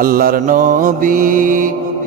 আল্লাহর নবী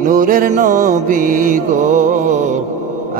নূরের নবী গো,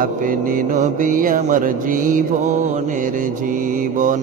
আপনি নবী আমার জীবনের জীবন।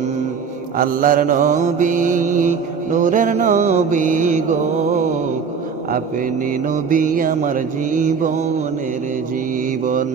আল্লাহর নবী নূরের নবী গো, আপনি নবী আমার জীবনের জীবন।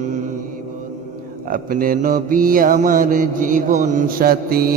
আপনি নবী আমার জীবন সাথী,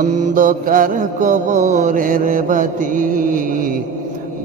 অন্ধকার কবরের বাতি,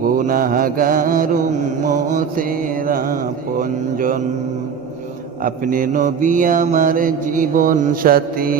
গুনাহগার উম্মতের আপনজন। আপনি নবী আমার জীবন সাথী,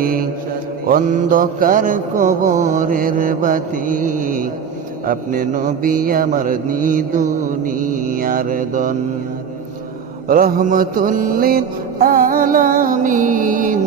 অন্ধকার কবরের বাতি, আপনি নবী আমার দুনিয়ার দন। রহমতুল্লিল আলামিন,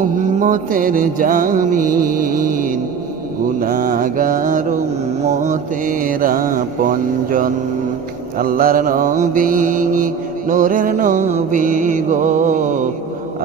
উম্মতের জামিন, গুনাহগার উম্মতের আপনজন। আল্লাহর নবী নূরের নবী গো,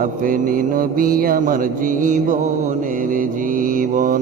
আপনি নবী আমার জীবনের জীবন।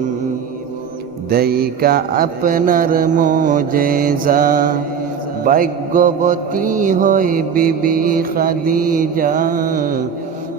দেইকা আপনার মোজেজা, ভাগ্যবতী হই বিবি খাদিজা,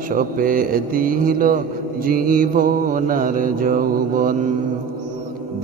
সপে দিল জীবন আর যৌবন।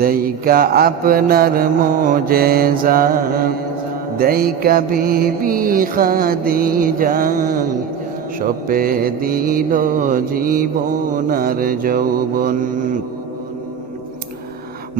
দেইকা আপনার মোজেজা, দেইকা বিবি খাদিজা, সপে দিল জীবন আর যৌবন।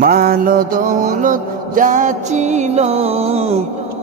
মাল দৌলত যা ছিল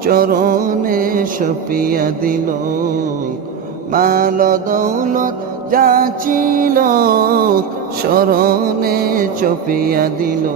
চরণে সপিয়া দিল, মাল দৌলত যা ছিল চরণে চপিয়া দিল,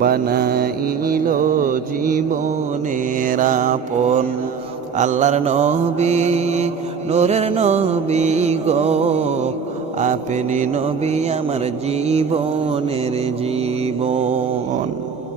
বানাইল জীবনের আপন। আল্লাহর নবী নূরের নবী গো, আপনি নবী আমার জীবনের জীবন।